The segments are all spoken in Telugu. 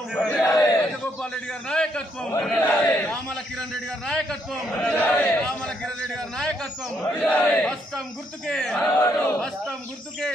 రాజగోపాల్ రెడ్డి గారి నాయకత్వం, రామల కిరణ్ రెడ్డి గారి నాయకత్వం, రామల కిరణ్ రెడ్డి గారి నాయకత్వం, హస్తం గుర్తుకే, హస్తం గుర్తుకే,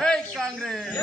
జై కాంగ్రెస్.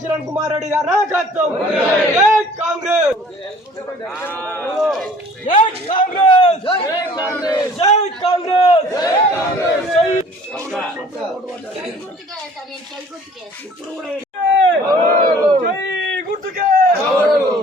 కిరణ్ కుమార్ రెడ్డి గారి నాయకత్వం, జై కాంగ్రెస్, జై కాంగ్రెస్, జై కాంగ్రెస్, జై కాంగ్రెస్, జై గుర్తుకే,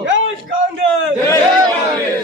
జై కాంగ్రెస్,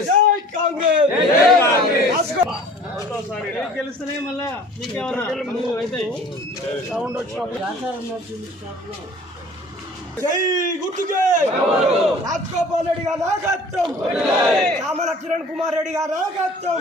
జై కాంగ్రెస్. గెలుస్తూనే మళ్ళా నీకేమన్నా సౌండ్ జై గుర్తుకే, రాజగోపాల్ రెడ్డి గారి నాయకత్వం, రామల కిరణ్ కుమార్ రెడ్డి గారి నాయకత్వం,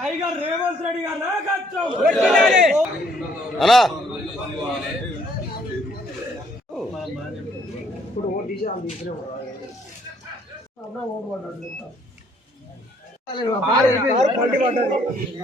టైగర్ రేవంత్ రెడ్డి గారి నాయకత్వం. ఇప్పుడు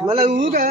మళ్ళీ ఊగా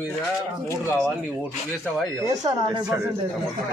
మీద ఓటు కావాలి, నీ ఓటు వేస్తావా?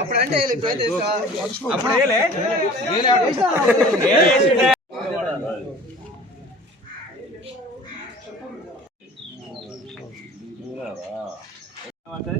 అప్పుడంటే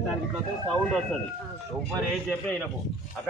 దానికి సౌండ్ వస్తుంది. ఎవ్వరు ఏం చెప్పే అయినకు అక్క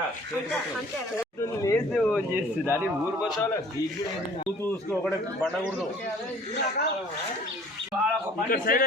వేస్తే చేస్తుంది అది ఊరు బతాలు చూసుకో, ఒకటే పండకూడదు. ఇక్కడ సైడ్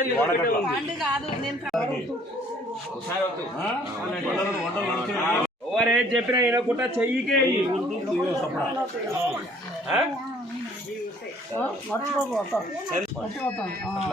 ఎవరు ఏం చెప్పినా వినకుండా చెయ్యికే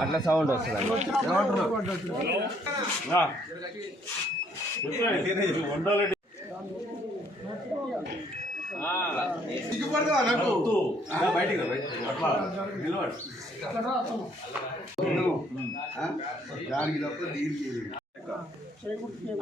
అట్లా సౌండ్ వస్తుంది.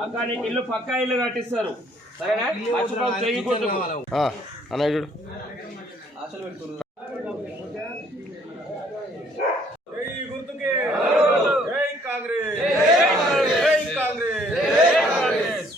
అక్క నీకు ఇల్లు పక్కా ఇల్లు కట్టిస్తారు, సరేనా? చెయ్యకూడదు అన్నయ్య. జై గుర్తుకే, జై కాంగ్రెస్, జై కాంగ్రెస్, జై కాంగ్రెస్.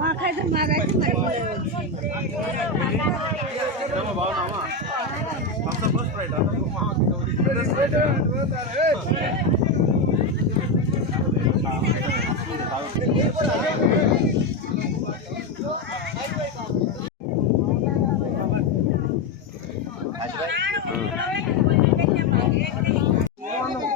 మాకైతే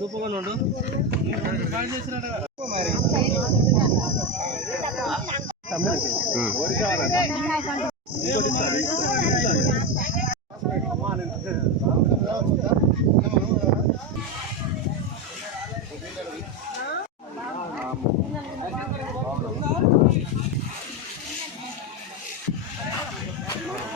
తూపుగా ఉండు.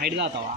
హైట్ దాతావా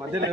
మధ్యలో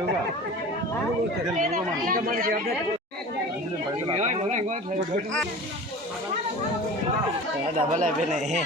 డబల్ అయిపోయినాయి.